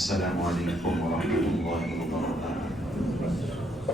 السلام علیکم ورحمۃ اللہ وبرکاتہ۔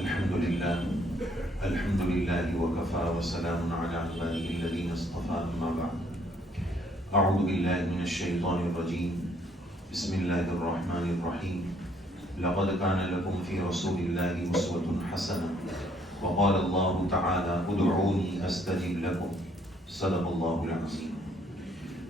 الحمد للہ وکفی وسلام علی عبادہ الذین اصطفی، اما بعد۔ اعوذ باللہ من الشیطان الرجیم، بسم اللہ الرحمن الرحیم۔ لقد کان لکم فی رسول اللہ اسوۃ حسنہ، وقال اللہ تعالی ادعونی استجب لکم، صدق اللہ العظیم۔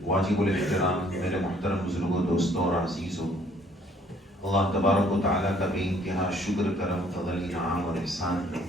واجب الاحترام میرے محترم بزرگوں، دوستوں اور عزیزوں، اللہ تبارک و تعالیٰ کا بے انتہا شکر، کرم، فضل، انعام اور احسان ہے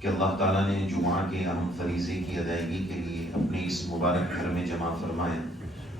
کہ اللہ تعالیٰ نے جمعہ کے اہم فریضے کی ادائیگی کے لیے اپنے اس مبارک گھر میں جمع فرمایا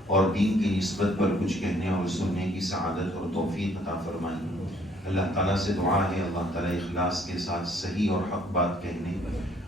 اور دین کی نسبت پر کچھ کہنے اور سننے کی سعادت اور توفیق عطا فرمائی۔ اللہ تعالیٰ سے دعا ہے اللہ تعالیٰ اخلاص کے ساتھ صحیح اور حق بات کہنے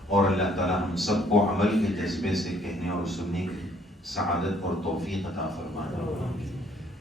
اور اللہ تعالیٰ ہم سب کو عمل کے جذبے سے کہنے اور سننے کی سعادت اور توفیق عطا فرمائے۔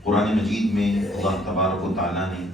قرآن مجید میں اللہ تبارک و تعالیٰ نے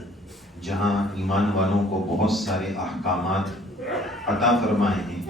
جہاں ایمان والوں کو بہت سارے احکامات عطا فرمائے ہیں،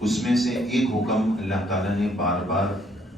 اس میں سے ایک حکم اللہ تعالیٰ نے بار بار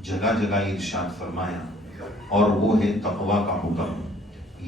جگہ جگہ ارشاد فرمایا اور وہ ہے تقویٰ کا حکم۔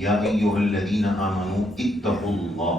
یا ایھا الذین آمنوا اتقوا اللہ۔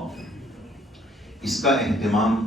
اس کا اہتمام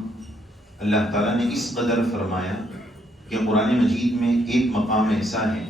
اللہ تعالیٰ نے اس قدر فرمایا کہ قرآن مجید میں ایک مقام ایسا ہے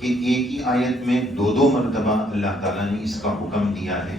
کہ ایک ہی آیت میں دو مرتبہ اللہ تعالیٰ نے اس کا حکم دیا ہے۔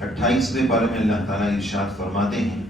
28ویں پارے میں اللہ تعالیٰ ارشاد فرماتے ہیں،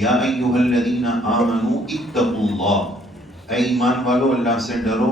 یا ایھا الذین آمنوا اتقوا اللہ، اے ایمان والو اللہ سے ڈرو،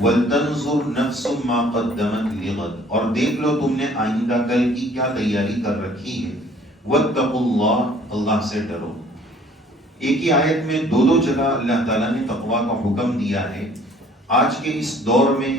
ولتنظر نفس ما قدمت لغد، اور دیکھ لو تم نے آئندہ کل کی کیا تیاری کر رکھی ہے، واتقوا اللہ، اللہ سے ڈرو۔ ایک ہی آیت میں دو جگہ اللہ تعالیٰ نے تقویٰ کا حکم دیا ہے۔ آج کے اس دور میں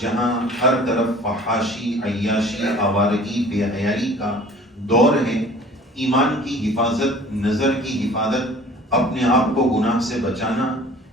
جہاں ہر طرف فحاشی، عیاشی، آوارگی، بے حیائی کا دور ہے، ایمان کی حفاظت، نظر کی حفاظت، اپنے آپ کو گناہ سے بچانا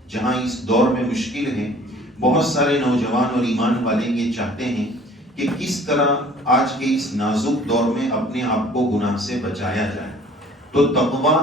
جہاں اس دور میں مشکل ہے، بہت سارے نوجوان اور ایمان والے یہ چاہتے ہیں کہ کس طرح آج کے اس نازک دور میں اپنے آپ کو گناہ سے بچایا جائے۔ تو تقویٰ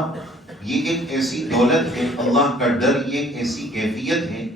یہ ایک ایسی دولت ہے، اللہ کا ڈر یہ ایک ایسی کیفیت ہے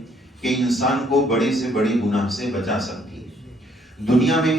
کہ انسان کو بڑے سے بڑے گناہ سے بچا سکتی ہے۔ دنیا میں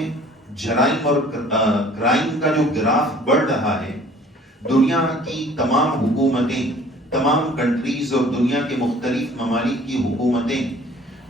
جرائم اور کرائم کا جو گراف بڑھ رہا ہے، دنیا کی تمام حکومتیں، تمام کنٹریز اور دنیا کے مختلف ممالک کی حکومتیں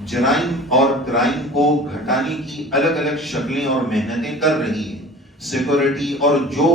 جرائم اور کرائم کو گھٹانے کی الگ الگ شکلیں اور محنتیں کر رہی ہیں۔ سیکورٹی اور جو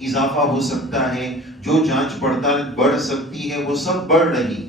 اضافہ ہو سکتا ہے، جو جانچ پڑتال بڑھ سکتی ہے، وہ سب بڑھ رہی ہے۔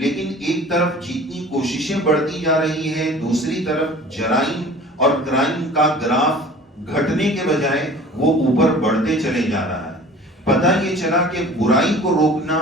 لیکن ایک طرف جتنی کوششیں بڑھتی جا رہی ہے، دوسری طرف جرائم اور کرائم کا گراف گھٹنے کے بجائے وہ اوپر بڑھتے چلے جا رہا ہے۔ پتہ یہ چلا کہ برائی کو روکنا،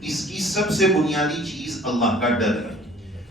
اس کی سب سے بنیادی چیز اللہ کا ڈر ہے۔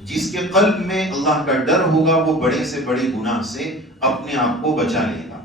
جس کے قلب میں اللہ کا ڈر ہوگا، وہ بڑے سے بڑے گناہ سے اپنے آپ کو بچا لے گا۔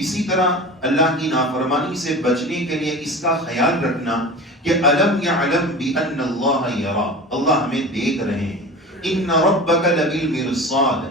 اسی طرح اللہ کی نافرمانی سے بچنے کے لیے اس کا خیال رکھنا کہ الم یعلم بان اللہ یرا، اللہ ہمیں دیکھ رہے ہیں۔ ان ربک لبالمرصاد،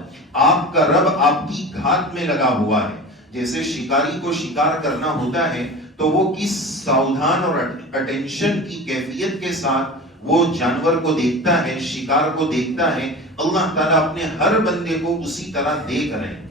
آپ کا رب آپ کی گھات میں لگا ہوا ہے۔ جیسے شکاری کو شکار کرنا ہوتا ہے تو وہ کس ساودھان اور اٹینشن کی کیفیت کے ساتھ وہ جانور کو دیکھتا ہے، شکار کو دیکھتا ہے، اللہ تعالیٰ اپنے ہر بندے کو اسی طرح دیکھ رہے ہیں۔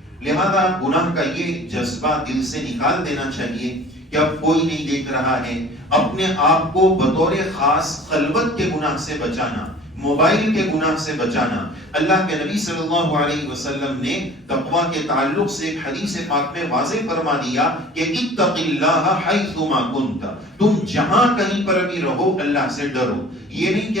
لہذا گناہ کا یہ جذبہ دل سے نکال دینا چاہیے کہ اب کوئی نہیں دیکھ رہا ہے۔ اپنے آپ کو بطور خاص خلوت کے گناہ سے بچانا، موبائل کے گناہ سے بچانا۔ اللہ کے نبی صلی اللہ علیہ وسلم نے تقویٰ کے تعلق سے ایک حدیث پاک میں واضح فرما دیا کہ اتق اللہ حیث ما کنت، تم جہاں کہیں پر بھی رہو اللہ سے ڈرو۔ یہ نہیں کہ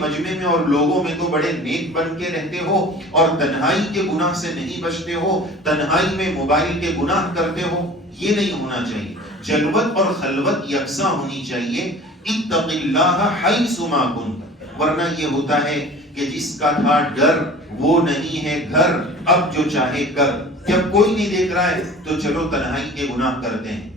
مجمع میں اور لوگوں میں تو بڑے نیک بن کے رہتے ہو اور تنہائی کے گناہ سے نہیں بچتے ہو، تنہائی میں موبائل کے گناہ کرتے ہو، یہ نہیں ہونا چاہیے۔ جلوت اور خلوت یکساں ہونی چاہیے۔ اتق اللہ حیث ما کنت، ورنہ یہ ہوتا ہے کہ جس کا تھا ڈر وہ نہیں ہے گھر، اب جو چاہے کر۔ جب کوئی نہیں دیکھ رہا ہے تو چلو تنہائی کے گناہ کرتے ہیں۔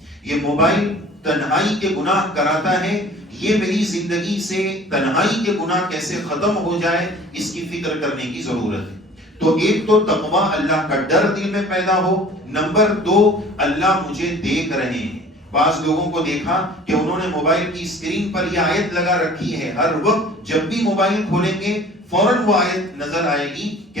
یہ موبائل تنہائی کے گناہ کراتا ہے۔ یہ میری زندگی سے تنہائی کے گناہ کیسے ختم ہو جائے، اس کی فکر کرنے کی ضرورت ہے۔ تو ایک تو تقویٰ، اللہ کا ڈر دل میں پیدا ہو۔ نمبر 2، اللہ مجھے دیکھ رہے ہیں۔ بعض لوگوں کو دیکھا کہ انہوں نے موبائل کی اسکرین پر یہ آیت لگا رکھی ہے، ہر وقت جب بھی موبائل کھولیں گے فوراً وہ آیت نظر آئے گی کہ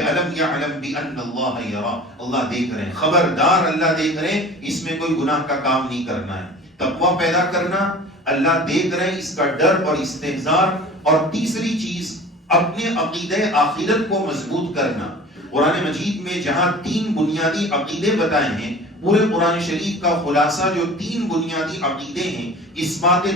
الم یعلم بان اللہ یرا، اللہ دیکھ رہے ہیں، خبردار اللہ دیکھ رہے ہیں، اس میں کوئی گناہ کا کام نہیں کرنا ہے۔ تقویٰ پیدا کرنا، اللہ دیکھ رہے ہیں اس کا ڈر اور استحضار، اور تیسری چیز اپنے عقیدہ آخرت کو مضبوط کرنا۔ قرآن مجید میں جہاں 3 بنیادی عقیدے بتائے ہیں، پورے قرآن شریف کا خلاصہ جو 3 بنیادی عقیدے ہیں، اثبات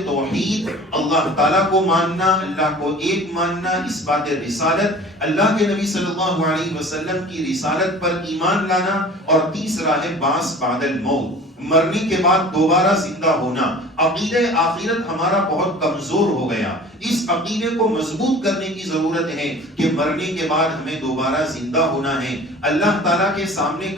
توحید، اللہ تعالیٰ کو ماننا، اللہ کو ایک ماننا، اثبات رسالت، اللہ کے نبی صلی اللہ علیہ وسلم کی رسالت پر ایمان لانا، اور تیسرا ہے بعث بعد الموت، مرنے کے بعد دوبارہ زندہ ہونا۔ عقیدہ آخرت ہمارا بہت کمزور ہو گیا، اس عقیدے کو مضبوط کرنے کی ضرورت ہے کہ مرنے کے بعد ہمیں دوبارہ زندہ ہونا ہے، اللہ تعالیٰ کے سامنے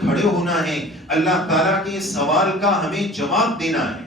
کھڑے ہونا ہے، اللہ تعالیٰ کے سوال کا ہمیں جواب دینا ہے۔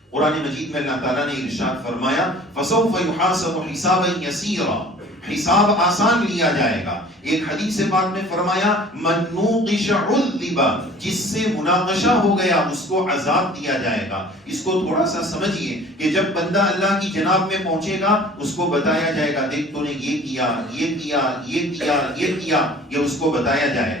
قرآن مجید میں اللہ تعالیٰ نے ارشاد فرمایا فَسَوْفَ يُحَاسَبُ حِسَابًا يَسِيرًا، حساب آسان لیا جائے گا۔ ایک حدیث پاک میں فرمایا من نوقش عذب، جس سے مناقشہ ہو گیا اس کو عذاب دیا جائے گا۔ اس کو تھوڑا سا سمجھیے کہ جب بندہ اللہ کی جناب میں پہنچے گا، اس کو بتایا جائے گا دیکھ تو نے یہ کیا، یہ کیا، یہ کیا، یہ کیا، یہ اس کو بتایا جائے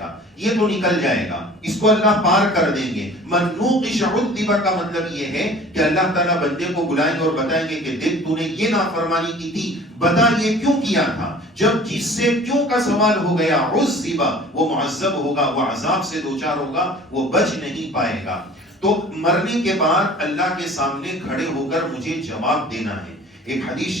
گا، یہ تو نکل جائے گا، اس کو اللہ پار کر دیں گے۔ من نوقش عذب کا مطلب یہ ہے کہ اللہ تعالیٰ بندے کو بلائیں گے اور بتائیں گے کہ دیکھ تو نے یہ نافرمانی کی تھی، بتا یہ کیوں کیا تھا۔ جب جس سے کیوں کا سوال ہو گیا، عذب، وہ معذب ہوگا، وہ عذاب سے دوچار ہوگا، وہ بچ نہیں پائے گا۔ تو مرنے کے بعد اللہ کے سامنے کھڑے ہو کر مجھے جواب دینا ہے۔ ایک حدیث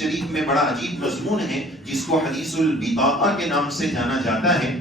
شریف میں بڑا عجیب مضمون ہے جس کو حدیث البطاقہ کے نام سے جانا جاتا ہے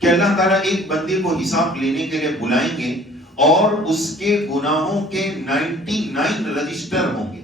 کہ اللہ تعالیٰ ایک بندے کو حساب لینے کے لیے بلائیں گے اور اس کے گناہوں کے 99 رجسٹر ہوں گے۔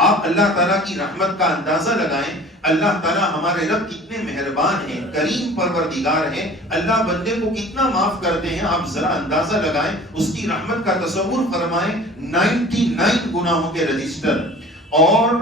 آپ اللہ تعالیٰ کی رحمت کا اندازہ لگائیں، اللہ تعالیٰ ہمارے رب کتنے مہربان ہیں، کریم پروردگار ہیں، اللہ بندے کو کتنا معاف کرتے ہیں، آپ ذرا اندازہ لگائیں، اس کی رحمت کا تصور فرمائیں۔ 99 گناہوں کے رجسٹر، اور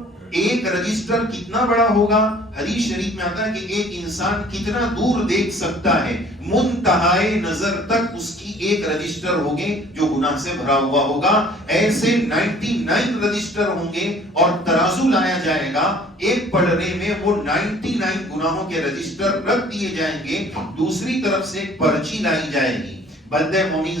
ایک رجسٹر کتنا بڑا ہوگا؟ حدیث شریف میں آتا ہے کہ ایک انسان کتنا دور دیکھ سکتا ہے، منتہائے نظر تک اس کی ایک رجسٹر ہوگے جو گناہ سے بھرا ہوا ہوگا۔ ایسے 99 رجسٹر ہوں گے اور ترازو لایا جائے گا، ایک پلڑے میں وہ 99 گناہوں کے رجسٹر رکھ دیے جائیں گے، دوسری طرف سے ایک پرچی لائی جائے گی۔ بندہ مومن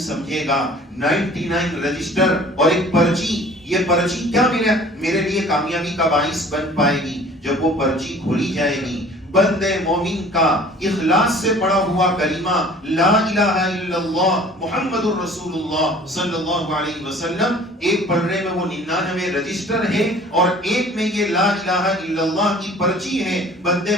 سمجھے گا 99 رجسٹر اور ایک پرچی، یہ پرچی کیا میرے لیے کامیابی کا باعث بن پائے گی؟ جب وہ پرچی کھولی جائے گی، بندے مومن کا اخلاص سے پڑھا ہوا کلمہ لا الہ الا اللہ محمد الرسول اللہ صلی اللہ علیہ وسلم، ایک پلڑے میں وہ 99 رجسٹر ہے اور ایک میں یہ لا الہ الا اللہ کی پرچی ہے۔ بندے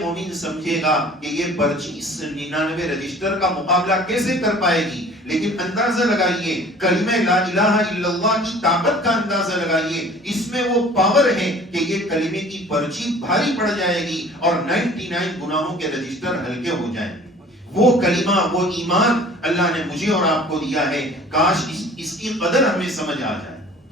مومن سمجھے گا کہ یہ پرچی اس 99 رجسٹر کا مقابلہ کیسے کر پائے گی، لیکن اندازہ لگائیے کلمہ لا الہ الا اللہ کی طاقت کا اندازہ لگائیے، اس میں وہ پاور ہے کہ یہ کلمے کی پرچی بھاری پڑ جائے گی اور 99 گناہوں کے رجسٹر ہلکے ہو جائیں گے۔ وہ کلمہ، وہ ایمان اللہ نے مجھے اور آپ کو دیا ہے، کاش اس کی قدر ہمیں سمجھ آ جائے۔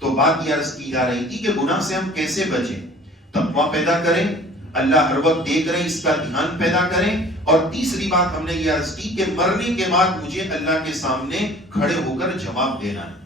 تو بات یہ عرض کی جا رہی تھی کہ گناہ سے ہم کیسے بچیں، تقویٰ پیدا کریں، اللہ ہر وقت دیکھ رہے اس کا دھیان پیدا کریں، اور تیسری بات ہم نے یہ عرض کی کہ مرنے کے بعد مجھے اللہ کے سامنے کھڑے ہو کر جواب دینا ہے،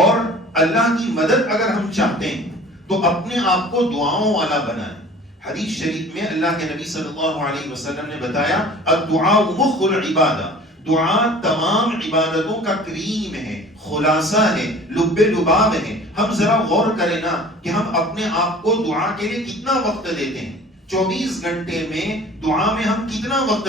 اور اللہ کی مدد اگر ہم چاہتے ہیں تو اپنے آپ کو دعاؤں والا بنائیں۔ حدیث شریف میں اللہ کے نبی صلی اللہ علیہ وسلم نے بتایا الدعاء مخ العبادہ، دعا تمام عبادتوں کا کریم ہے، خلاصہ ہے، لب لباب ہے۔ ہم ذرا غور کریں نا کہ ہم اپنے آپ کو دعا کے لیے کتنا وقت دیتے ہیں، 24 گھنٹے میں دعا میں ہم کتنا وقت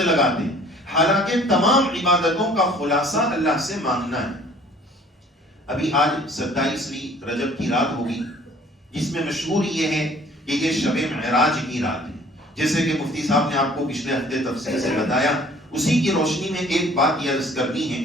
لگاتے ہیں، حالانکہ تمام عبادتوں کا خلاصہ اللہ سے مانگنا ہے۔ ابھی آج 27ویں رجب کی رات ہوگی، جس میں مشہور یہ ہے کہ یہ شب معراج کی رات ہے، جیسے کہ مفتی صاحب نے آپ کو پچھلے ہفتے تفصیل سے بتایا۔ اسی کی روشنی میں ایک بات یہ عرض کرنی ہے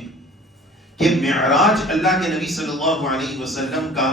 کہ معراج اللہ کے نبی صلی اللہ علیہ وسلم کا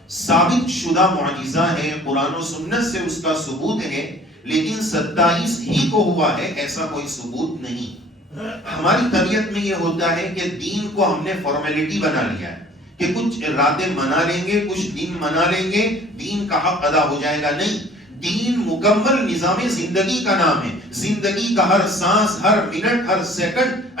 ثابت شدہ معجزہ ہے، قرآن و سنت سے اس کا ثبوت ہے، لیکن 27 ہی کو ہوا ہے ایسا کوئی ثبوت نہیں۔ ہماری طبیعت میں یہ ہوتا ہے کہ دین کو ہم نے فارمیلٹی بنا لیا ہے کہ کچھ راتیں منا لیں گے، کچھ دن منا لیں گے، دین کا حق ادا ہو جائے گا۔ نہیں، دین مکمل نظام زندگی کا نام ہے. زندگی کا ہر سانس، ہر منٹ، ہر سیکنڈ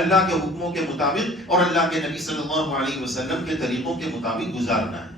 اللہ کے حکموں کے مطابق اور اللہ کے نبی صلی اللہ علیہ وسلم کے طریقوں کے مطابق گزارنا ہے.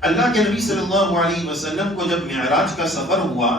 اللہ کے نبی صلی اللہ علیہ وسلم کو جب معراج کا سفر ہوا،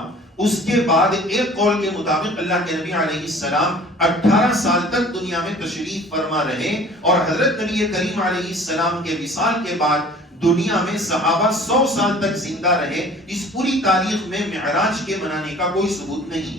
اس کے بعد ایک قول کے مطابق اللہ کے نبی علیہ السلام 18 سال تک دنیا میں تشریف فرما رہے، اور حضرت نبی کریم علیہ السلام کے وصال کے بعد دنیا میں صحابہ 100 سال تک زندہ رہے. اس پوری تاریخ میں معراج کے منانے کا کوئی ثبوت نہیں.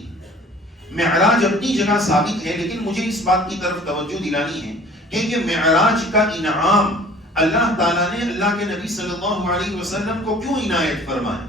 معراج اپنی جگہ ثابت ہے، لیکن مجھے اس بات کی طرف توجہ دلانی ہے کہ یہ معراج کا انعام اللہ تعالیٰ نے اللہ کے نبی صلی اللہ علیہ وسلم کو کیوں عنایت فرمایا.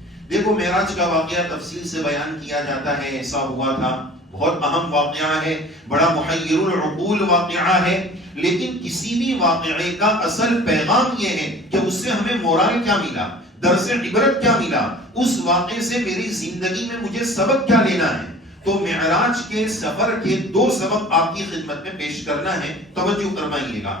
دیکھو معراج کا واقعہ تفصیل سے بیان کیا جاتا ہے، ایسا ہوا تھا، بہت اہم واقعہ ہے، بڑا محیر العقول واقعہ ہے، لیکن کسی بھی واقعے کا اصل پیغام یہ ہے کہ اس سے ہمیں مورال کیا ملا، درس عبرت کیا ملا، اس واقعے سے میری زندگی میں مجھے سبق کیا لینا ہے. تو معراج کے سفر کے 2 سبق آپ کی خدمت میں پیش کرنا ہے، توجہ فرمائیے گا.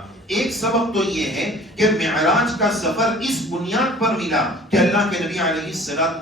ایک سبق تو یہ ہے کہ معراج کا سفر اس بنیاد پر ملا کہ اللہ کے نبی علیہ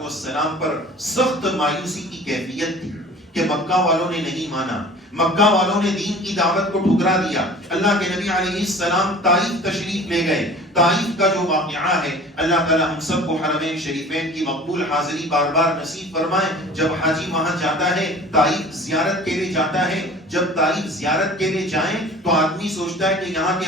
السلام پر سخت مایوسی کی کیفیت تھی کہ مکہ والوں نے نہیں مانا، مکہ والوں نے دین کی دعوت کو ٹھکرا دیا. اللہ کے نبی علیہ السلام طائف تشریف لے گئے. طائف کا جو واقعہ ہے، اللہ تعالی ہم سب کو حرمین شریفین کی مقبول حاضری بار بار نصیب فرمائے. جب حاجی وہاں جاتا ہے، طائف زیارت کے لیے جاتا ہے، جب طائف زیارت کے لیے جائیں تو آدمی سوچتا ہے کہ یہاں کے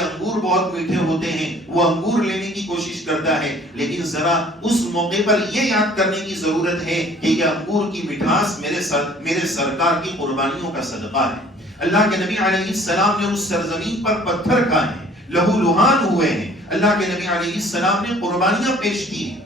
انگور بہت میٹھے ہوتے ہیں، وہ انگور لینے کی کوشش کرتا ہے، لیکن ذرا اس موقع پر یہ یاد کرنے کی ضرورت ہے کہ یہ انگور کی مٹھاس میرے سرکار کی قربانیوں کا صدقہ ہے. اللہ کے نبی علیہ السلام نے اس سرزمین پر پتھر کھائے ہیں، لہو لہان ہوئے ہیں. اللہ کے نبی علیہ السلام نے قربانیاں پیش کی ہیں.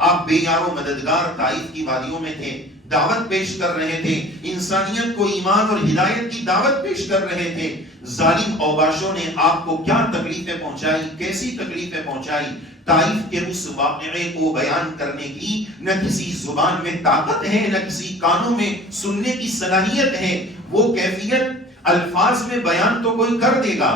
آپ بے یار و مددگار طائف کی وادیوں میں تھے، دعوت پیش کر رہے تھے، انسانیت کو ایمان اور ہدایت کی دعوت پیش کر رہے تھے. ظالم اوباشوں نے آپ کو کیا تکلیفیں پہنچائی، کیسی تکلیفیں پہنچائی. طائف کے اس واقعے کو بیان کرنے کی نہ کسی زبان میں طاقت ہے، نہ کسی کانوں میں سننے کی صلاحیت ہے. وہ کیفیت الفاظ میں بیان تو کوئی کر دے گا،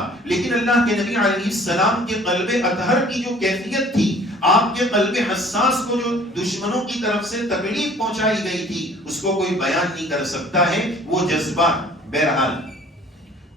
لیکن اللہ کے نبی علیہ السلام کے قلب اطہر کی جو کیفیت تھی، آپ کے قلب حساس کو جو دشمنوں کی طرف سے تکلیف پہنچائی گئی تھی، اس کو کوئی بیان نہیں کر سکتا ہے. وہ جذبات. بہرحال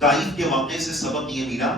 طائف کے واقعے سے سبق یہ ملا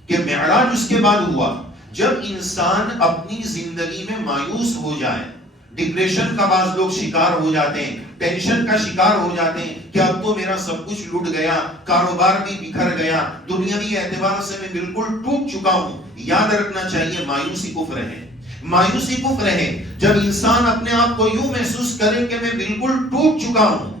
کہ معراج اس کے بعد ہوا جب انسان اپنی زندگی میں مایوس ہو جائے. ڈپریشن کا بعض لوگ شکار ہو جاتے ہیں، ٹینشن کا شکار ہو جاتے ہیں کہ اب تو میرا سب کچھ لٹ گیا، کاروبار بھی بکھر گیا، دنیاوی اعتبار سے میں بالکل ٹوٹ چکا ہوں. یاد رکھنا چاہیے مایوسی کفر ہے. مایوسی کفر ہے جب انسان اپنے آپ کو یوں محسوس کرے کہ میں بالکل ٹوٹ چکا ہوں،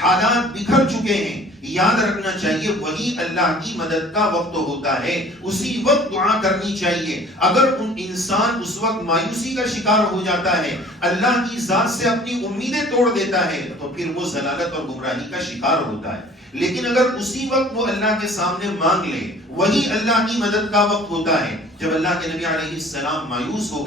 حالات بکھر چکے ہیں. یاد رکھنا چاہیے وہی اللہ کی مدد کا وقت ہوتا ہے، اسی وقت دعا کرنی چاہیے. اگر انسان اس وقت مایوسی کا شکار ہو جاتا ہے، اللہ کی ذات سے اپنی امیدیں توڑ دیتا ہے، تو پھر وہ ضلالت اور گمراہی کا شکار ہوتا ہے. لیکن اگر اسی وقت وہ اللہ کے سامنے مانگ لے، وہی اللہ کی مدد کا وقت ہوتا ہے. جب اللہ کے نبی علیہ السلام مایوس ہو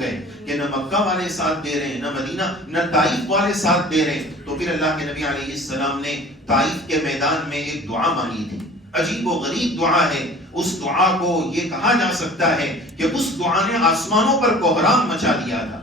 گئے کہ نہ مکہ والے ساتھ دے رہے ہیں، نہ مدینہ نہ طائف والے ساتھ دے رہے ہیں، تو پھر اللہ کے نبی علیہ السلام نے طائف کے میدان میں ایک دعا مانگی تھی. عجیب و غریب دعا ہے. اس دعا کو یہ کہا جا سکتا ہے کہ اس دعا نے آسمانوں پر کوہرام مچا دیا تھا.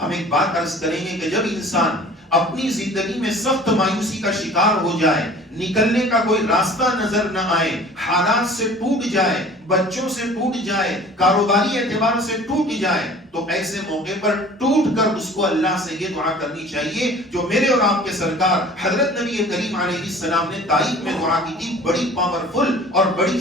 ہم ایک بات عرض کریں گے کہ جب انسان اپنی زندگی میں سخت مایوسی کا شکار ہو جائے، نکلنے کا کوئی راستہ نظر نہ آئے، حالات سے ٹوٹ جائے، بچوں سے ٹوٹ جائے، کاروباری اعتبار سے ٹوٹ جائے، تو ایسے موقع پر ٹوٹ کر اس کو اللہ سے یہ دعا کرنی چاہیے جو میرے اور آپ کے سرکار حضرت نبی کریم علیہ السلام نے طائف میں دعا کی تھی. بڑی پاورفل اور بڑی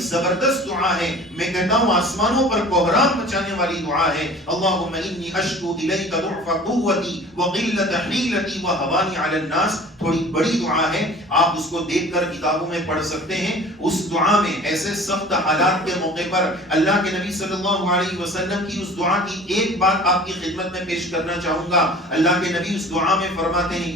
زبردست دعا ہے. میں کہتا ہوں آسمانوں پر کوہرام مچانے والی دعا ہے. اللہم انی اشکو الیک ضعف قوتی وقلت حیلتی وہوانی علی الناس. تھوڑی بڑی دعا ہے، آپ اس کو دیکھ کر کتابوں میں پڑھ سکتے ہیں. اس دعا میں ایسے سخت حالات کے موقع پر اللہ کے نبی صلی اللہ علیہ وسلم کی اس دعا کی ایک بات آپ کی خدمت میں پیش کرنا چاہوں گا. اللہ کے نبی اس دعا میں فرماتے ہیں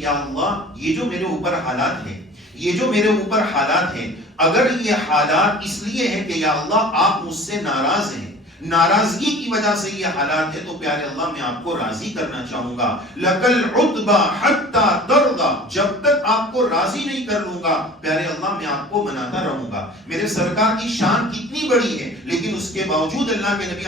یا اللہ یہ جو میرے اوپر حالات ہیں، یہ جو میرے اوپر حالات ہیں، اگر یہ حالات اس لیے ہیں کہ یا اللہ آپ مجھ سے ناراض ہیں، ناراضگی کی وجہ سے یہ حالات ہے، تو پیارے اللہ میں آپ کو راضی کرنا چاہوں گا. لَكَ الْعُتْبَى حَتَّى تَرْضَى. جب تک آپ کو راضی نہیں کر لوں گا پیارے اللہ میں آپ کو مناتا رہوں گا. میرے سرکار کی شان کتنی بڑی ہے، لیکن اس کے باوجود اللہ کے نبی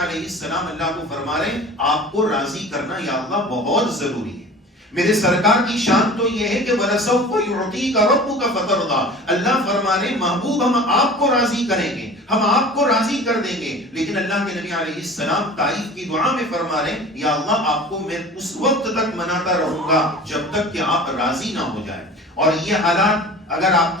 علیہ السلام اللہ کو فرما رہے ہیں آپ کو راضی کرنا یا اللہ بہت ضروری ہے. میرے سرکار کی شان تو یہ ہے کہ وَلَسَوْفَ يُعْطِيكَ رَبُّكَ فَتَرْضَىٰ، اللہ فرمانے محبوب ہم آپ کو راضی کریں گے، ہم آپ کو راضی کر دیں گے. لیکن اللہ کے نبی علیہ السلام تعریف کی دعا میں فرما رہے ہیں یا اللہ آپ کو میں اس وقت تک مناتا رہوں گا جب تک کہ آپ راضی نہ ہو جائیں. اور یہ حالات اگر آپ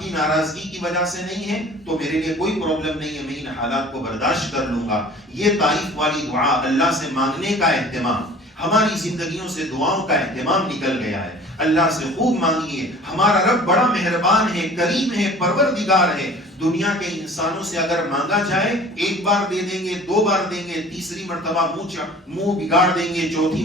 کی ناراضگی کی وجہ سے نہیں ہے تو میرے لیے کوئی پرابلم نہیں ہے، میں ان حالات کو برداشت کر لوں گا. یہ تعریف والی دعا، اللہ سے مانگنے کا اہتمام، ہماری زندگیوں سے دعاؤں کا اہتمام نکل گیا ہے. اللہ سے خوب مانگیے. ہمارا رب بڑا مہربان ہے، کریم ہے، پروردگار ہے. دنیا کے انسانوں سے اگر مانگا جائے ایک بار دے دیں گے، دو بار دیں گے، تیسری مرتبہ منہ بگاڑ دیں گے، چوتھی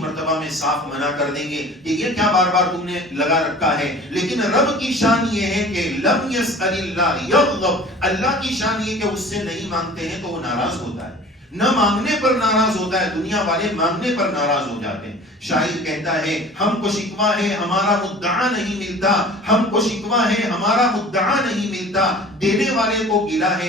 مرتبہ میں صاف منع کر دیں گے کہ یہ کیا بار بار تم نے لگا رکھا ہے. لیکن رب کی شان یہ ہے کہ لم یسأل اللہ یغضب، اللہ کی شان یہ کہ اس سے نہیں مانگتے ہیں تو وہ ناراض ہوتا ہے. نہ مانگنے پر ناراض ہوتا ہے، دنیا والے مانگنے پر ناراض ہو جاتے ہیں. شاعر کہتا ہے ہم کو شکوہ ہے ہمارا مدعا نہیں ملتا، ہم کو شکوہ ہے ہمارا مدعا نہیں ملتا، دینے والے کو گلہ ہے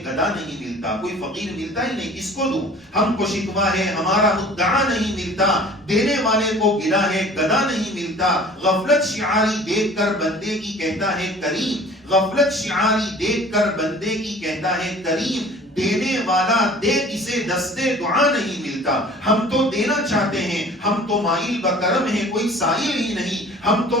گدا نہیں ملتا. کوئی فقیر ملتا ہی نہیں، کس کو دوں؟ ہم کو شکوہ ہے ہمارا مدعا نہیں ملتا، دینے والے کو گلہ ہے گدا نہیں ملتا. غفلت شعاری دیکھ کر بندے کی کہتا ہے کریم، غفلت شعاری دیکھ کر بندے کی کہتا ہے کریم، دینے والا دے اسے دستے دعا نہیں ملتا. ہم تو دینا چاہتے ہیں، ہم تو مائل بکرم ہیں کوئی سائل ہی نہیں، ہم تو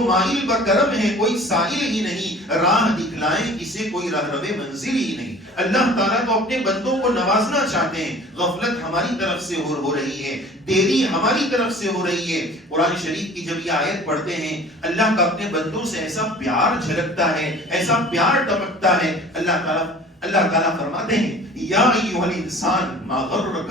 مائل بکرم ہیں کوئی سائل ہی نہیں، راہ دکھلائیں اسے کوئی رہنم منزل ہی نہیں. اللہ تعالیٰ تو اپنے بندوں کو نوازنا چاہتے ہیں. غفلت ہماری طرف سے ہو رہی ہے، دیری ہماری طرف سے ہو رہی ہے. قرآن شریف کی جب یہ آیت پڑھتے ہیں اللہ کا اپنے بندوں سے ایسا پیار جھلکتا ہے، ایسا پیار ٹپکتا ہے. اللہ تعالیٰ فرماتے ہیں یا ایھا الانسان ما غرک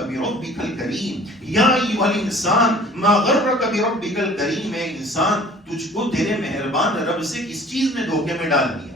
بربک الکریم، یا ایھا الانسان ما غرک بربک الکریم. اے انسان تجھ کو تیرے مہربان رب سے کس چیز نے دھوکے میں ڈال دیا؟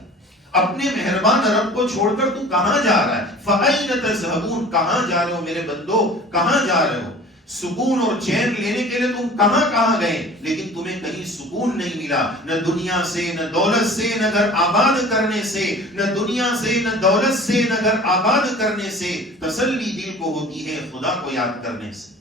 اپنے مہربان رب کو چھوڑ کر تو کہاں جا رہا ہے؟ فَأَيْنَ تَذْهَبُونَ، کہاں جا رہے ہو میرے بندو، کہاں جا رہے ہو؟ سکون اور چین لینے کے لیے تم کہاں گئے؟ لیکن تمہیں کہیں سکون نہیں ملا، نہ دنیا سے، نہ دولت سے، نہ گھر آباد کرنے سے، نہ دنیا سے، نہ دولت سے، نہ گھر آباد کرنے سے. تسلی دل کو ہوتی ہے خدا کو یاد کرنے سے.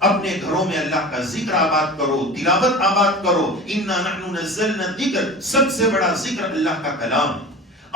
اپنے گھروں میں اللہ کا ذکر آباد کرو، تلاوت آباد کرو. اِنَّا نَحْنُ نَزَّلْنَا الذِّکْرَ، سب سے بڑا ذکر اللہ کا کلام.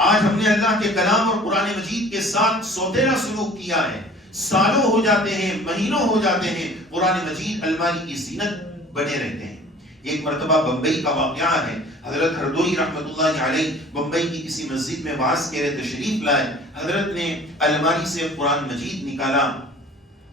آج ہم نے اللہ کے کلام اور قرآن مجید کے ساتھ سوتیلا سلوک کیا ہے. سالوں ہو جاتے ہیں، مہینوں ہو جاتے ہیں، قرآن مجید الماری کی زینت بنے رہتے ہیں. ایک مرتبہ بمبئی کا واقعہ ہے. حضرت ہردوئی رحمۃ اللہ علیہ بمبئی کی کسی مسجد میں وعظ کے لیے تشریف لائے. حضرت نے الماری سے قرآن مجید نکالا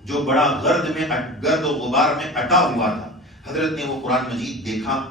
جو بڑا گرد و غبار میں اٹا ہوا تھا. حضرت نے وہ قرآن مجید دیکھا.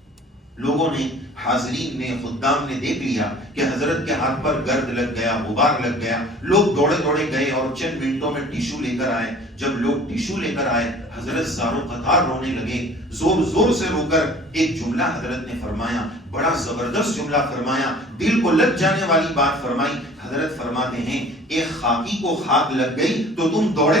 لوگوں نے، حاضرین نے، خدام نے دیکھ لیا کہ حضرت کے ہاتھ پر گرد لگ گیا، غبار لگ گیا. لوگ دوڑے گئے اور چند منٹوں میں ٹیشو لے کر آئے. جب لوگ ٹیشو لے کر آئے حضرت زارو قطار رونے لگے. زور سے رو کر ایک جملہ حضرت نے فرمایا، بڑا زبردست جملہ فرمایا، دل کو لگ جانے والی بات فرمائی. حضرت فرماتے ہیں ایک خاکی کو خاک لگ گئی تو تم دوڑے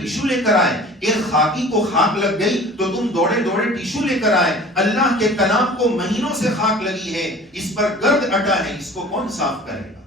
ٹیشو لے کر آئے. ایک خاکی کو خاک لگ گئی تو تم دوڑے ٹیشو لے کر آئے. اللہ کے کلام کو مہینوں سے خاک لگی ہے، اس پر گرد اٹا ہے، اس کو کون صاف کرے گا؟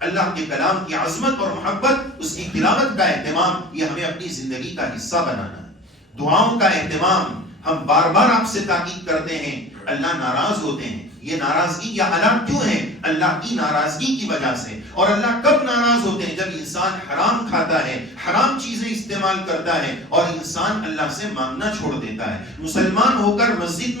اللہ کے کلام کی عظمت اور محبت، اس کی تلاوت کا اہتمام، یہ ہمیں اپنی زندگی کا حصہ بنانا ہے. دعاؤں کا اہتمام. ہم بار بار آپ سے تاکید کرتے ہیں، اللہ ناراض ہوتے ہیں. یہ ناراضگی یا حالات کیوں ہیں؟ اللہ کی ناراضگی کی وجہ سے. اور اللہ کب ناراض ہوتے ہیں؟ جب انسان حرام کھاتا ہے، حرام چیزیں استعمال کرتا ہے اور انسان اللہ سے مانگنا چھوڑ دیتا ہے. مسلمان ہو کر، مسجد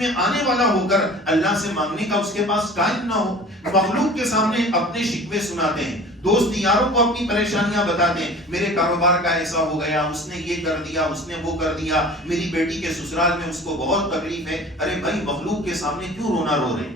میں آنے والا ہو کر اللہ سے مانگنے کا اس کے پاس ٹائم نہ ہو. مخلوق کے سامنے اپنے شکوے سناتے ہیں، دوست یاروں کو اپنی پریشانیاں بتاتے ہیں. میرے کاروبار کا ایسا ہو گیا، اس نے یہ کر دیا، اس نے وہ کر دیا، میری بیٹی کے سسرال میں اس کو بہت تکلیف ہے. ارے بھائی، مخلوق کے سامنے کیوں رونا رو رہے ہیں؟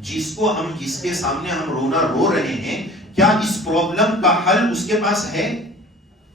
جس کے سامنے ہم رونا رو رہے ہیں، کیا اس پرابلم کا حل اس کے پاس ہے؟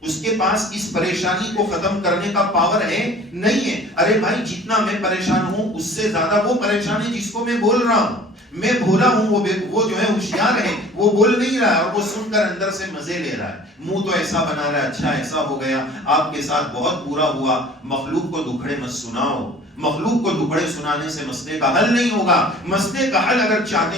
اس کے پاس اس پریشانی کو ختم کرنے کا پاور ہے؟ نہیں ہے. ارے بھائی، جتنا میں پریشان ہوں اس سے زیادہ وہ پریشان ہے جس کو میں بول رہا ہوں. میں بھولا ہوں، وہ جو ہے ہوشیار ہے، وہ بول نہیں رہا ہے اور وہ سن کر اندر سے مزے لے رہا ہے. منہ تو ایسا بنا رہا ہے، اچھا ایسا ہو گیا، آپ کے ساتھ بہت برا ہوا. مخلوق کو دکھڑے مت سناؤ. مخلوق کو دکھڑے سنانے سے مسئلے کا حل نہیں ہوگا. مسئلے کا حل اگر چاہتے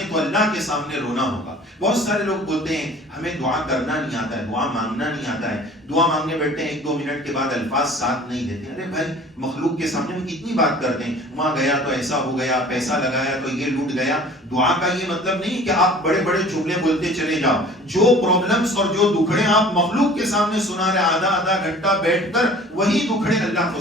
ہیں تو اللہ کے سامنے رونا ہوگا. بہت سارے لوگ بولتے ہیں ہمیں دعا کرنا نہیں آتا ہے، دعا مانگنا نہیں آتا ہے. دعا مانگنے بیٹھتے ہیں 1-2 منٹ کے بعد الفاظ ساتھ نہیں دیتے. ارے بھائی مخلوق کے سامنے ہم کتنی بات کرتے ہیں, وہاں گیا تو ایسا ہو گیا, پیسہ لگایا تو یہ لوٹ گیا. دعا کا یہ مطلب نہیں کہ آپ بڑے بڑے جملے بولتے چلے جاؤ. جو پرابلمز اور جو دکھڑے آپ مخلوق کے سامنے سنا رہے, آدھا گھنٹہ بیٹھ کر وہی دکھڑے اللہ کو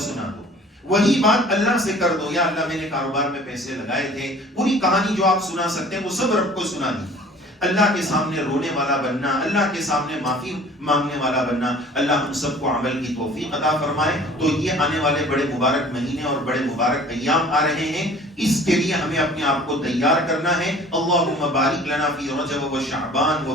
سنا دو, وہی بات اللہ سے کر دو. یا اللہ میں نے کاروبار میں پیسے لگائے تھے, پوری کہانی جو آپ سنا سکتے ہیں وہ سب رب کو سنا دی. اللہ کے سامنے رونے والا بننا, اللہ کے سامنے معافی مانگنے والا بننا. اللہ ہم سب کو عمل کی توفیق عطا فرمائے. تو یہ آنے والے بڑے مبارک مہینے اور بڑے مبارک ایام آ رہے ہیں, اس کے لیے ہمیں اپنے آپ کو تیار کرنا ہے. اللہم بارک لنا فی رجب و شعبان و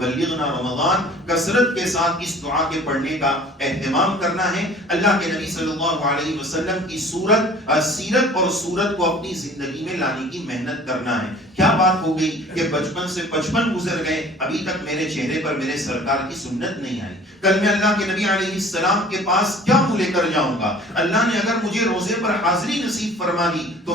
بلغنا رمضان, کثرت کے ساتھ اس دعا کے پڑھنے کا اہتمام کرنا ہے. اللہ کے نبی صلی اللہ علیہ وسلم کی سیرت اور صورت کو اپنی زندگی میں لانے کی محنت کرنا ہے. کیا بات ہو گئی کہ بچپن سے 55 گزر گئے, ابھی تک میرے چہرے پر میرے سرکار کی سنت نہیں آئی. کل میں اللہ کے نبی علیہ السلام کے پاس کیا منہ لے کر جاؤں گا؟ اللہ نے اگر مجھے روزے پر حاضری نصیب فرما دی تو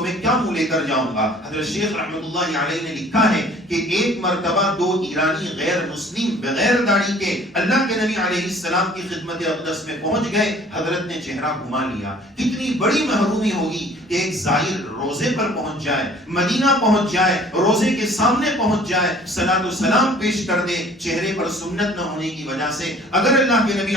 میں کیا منہ لے کر جاؤں گا؟ حضرت شیخ رحمۃ اللہ علیہ نے لکھا ہے کہ ایک مرتبہ 2 ایرانی غیر مسلم بغیر داڑھی کے اللہ کے نبی علیہ السلام کی خدمت اقدس میں پہنچ گئے. حضرت نے چہرہ گھما لیا. کتنی بڑی محرومی ہوگی کہ ایک زائر روزے پر پہنچ جائے, مدینہ پہنچ جائے, روزے کے سامنے پہنچ جائے, صلاۃ و سلام پیش کر دے, چہرے پر سنت نہ ہونے کی وجہ سے اگر اللہ کے نبی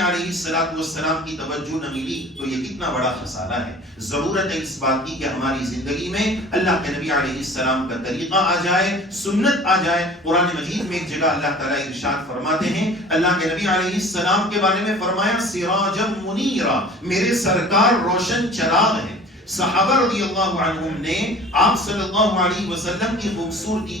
علیہ السلام کی توجہ نہ ملی تو یہ کتنا بڑا خسارہ ہے. ضرورت ہے اس بات کی کہ ہماری زندگی میں اللہ کے نبی علیہ السلام کا طریقہ آ جائے, سنت آ جائے. قرآن مجید میں ایک جگہ اللہ تعالیٰ ارشاد فرماتے ہیں, اللہ کے نبی علیہ السلام کے بارے میں فرمایا سراجا منیرا, میرے سرکار روشن چراغ ہے. صحابہ رضی اللہ عنہم نے آپ صلی اللہ علیہ وسلم کی خوبصورتی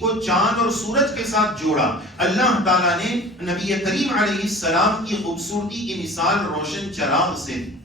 کو چاند اور سورج کے ساتھ جوڑا. اللہ تعالیٰ نے نبی کریم علیہ السلام کی خوبصورتی کی مثال روشن چراغ سے دی.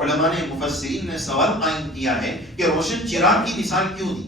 علماء نے مفسرین نے سوال قائم کیا ہے کہ روشن چراغ کی مثال کیوں دی؟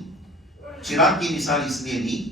چراغ کی مثال اس لیے دی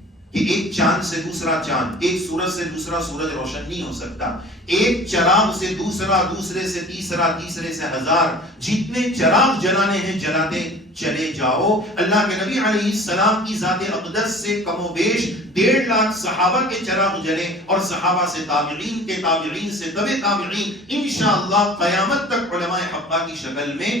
کہ ایک چاند سے دوسرا چاند, ایک سورج سے دوسرا سورج روشن نہیں ہو سکتا. ایک چراغ سے دوسرا, دوسرے سے تیسرا, تیسرے سے ہزار, جتنے چراغ جلانے ہیں جلاتے چلے جاؤ. اللہ کے نبی علیہ السلام کی ذات اقدس سے کم و بیش 1.5 لاکھ صحابہ کے چراغ جلے, اور صحابہ سے تابعین کے تابعین سے تبع تابعین, انشاءاللہ قیامت تک علماء حقہ کی شکل میں,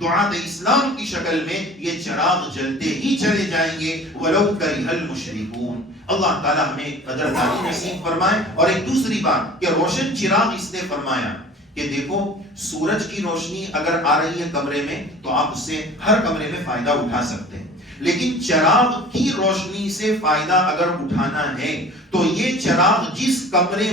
دعات اسلام کی شکل میں یہ چراغ جلتے ہی چلے جائیں گے. وَلَوْ كَرِهَ الْمُشْرِكُونَ. اللہ تعالیٰ ہمیں قدردانی نصیب فرمائے. اور ایک دوسری بات کہ روشن چراغ اس نے فرمایا کہ دیکھو سورج کی روشنی اگر آ رہی ہے کمرے میں تو آپ اس سے ہر کمرے میں فائدہ اٹھا سکتے ہیں, لیکن چراغ کی روشنی سے فائدہ اگر اٹھانا ہے تو یہ چراغ جس کمرے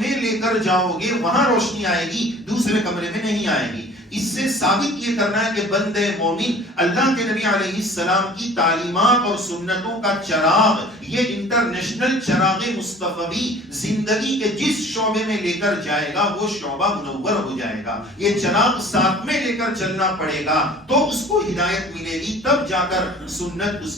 میں لے کر جاؤ گے وہاں روشنی آئے گی, دوسرے کمرے میں نہیں آئے گی. اس سے ثابت یہ کرنا ہے کہ بندے مومن اللہ کے نبی علیہ السلام کی تعلیمات اور سنتوں کا چراغ, یہ انٹرنیشنل چراغ مصطفی زندگی کے جس شعبے میں لے کر جائے گا وہ شعبہ منور ہو جائے گا. یہ چراغ ساتھ میں لے کر چلنا پڑے گا تو اس کو ہدایت ملے گی, تب جا کر سنت اس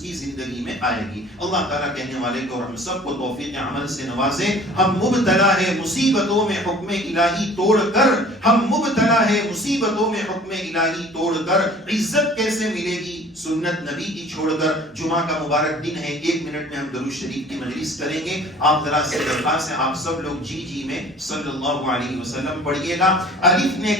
کی زندگی میں آئے گی. اللہ تعالیٰ کہنے والے کو اور ہم سب کو توفیق عمل سے نوازے. ہم مبتلا ہے مصیبتوں میں حکم الہی توڑ کر, ہم مبتلا ہے مصیبتوں میں حکم الہی توڑ کر. عزت کیسے ملے گی سنت نبی کی چھوڑ کر؟ جمعہ کا مبارک دن ہے, 1 منٹ میں ہم درود شریف کی مجلس کریں گے. آپ ذرا سے درخواست ہے آپ سب لوگ جی میں صلی اللہ علیہ وسلم پڑھیے گا. الف نے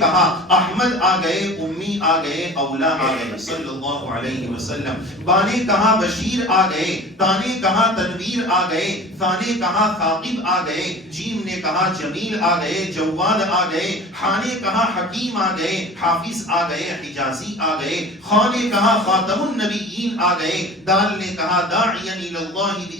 کہا احمد آ گئے, امی آ گئے, اولا آ گئے صلی اللہ علیہ وسلم. با نے کہا بشیر آ گئے, تا نے کہا تنویر آ گئے, ثا نے کہا ثاقب آ گئے, جیم نے کہا جمیل آ گئے, جواد آ گئے, حا نے کہا حکیم آ گئے, حافظ آ گئے, حجازی آ گئے, خا نے کہا خاتم النبیین آ گئے, دال نے کہا داعیا الی اللہ باذنہ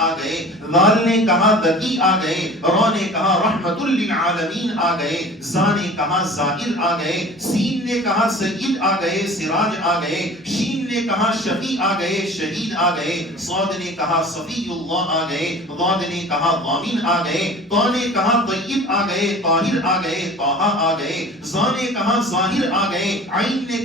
آ گئے, لال نے کہا ذکی آ گئے, را نے کہا رحمت للعالمین آ گئے, زا نے کہا زائر آ گئے, سین نے کہا سید آ گئے, سراج آ گئے, شین نے کہا شفیع آ گئے, شہید آ گئے, صاد نے کہا صفی اللہ آ گئے, ضاد نے کہا ضامن آ گئے, طا نے کہا طیب آ گئے, طاہر آ گئے, طٰہٰ آ گئے, ظا نے کہا ظاہر آ گئے, عین نے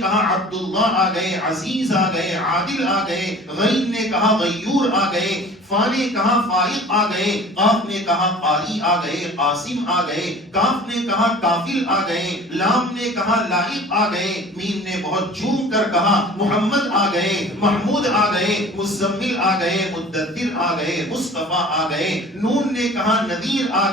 کہا عبداللہ آ گئے, عزیز آ گئے, عادل آ گئے, غین نے کہا غیور آ گئے, فا نے کہا فائق آ گئے, قاف نے کہا قاری آ گئے, قاسم آ گئے, کاف نے کہا کافل آ گئے, لام نے کہا لائق آ گئے, میم نے بہت جھوم کر کہا محمد آ گئے، محمود آ گئے، مزمل آ گئے، مدثر آ گئے، مصطفیٰ آ گئے، نون نے کہا نذیر آ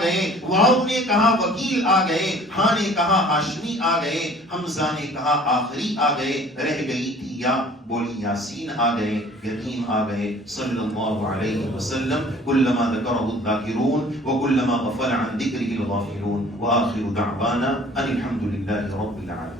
گئے، واو نے کہا وکیل آ گئے، ہاں نے کہا ہاشمی آ گئے، حمزہ نے کہا آخری آ گئے، رہ گئی تھی یا بولی یاسین آ گئے، یتیم آ گئے، صلی اللہ علیہ وسلم کلما ذکرہ الذاکرون وکلما غفل عن ذکرہ الغافلون وآخر دعوانا ان الحمد للہ رب العالمین.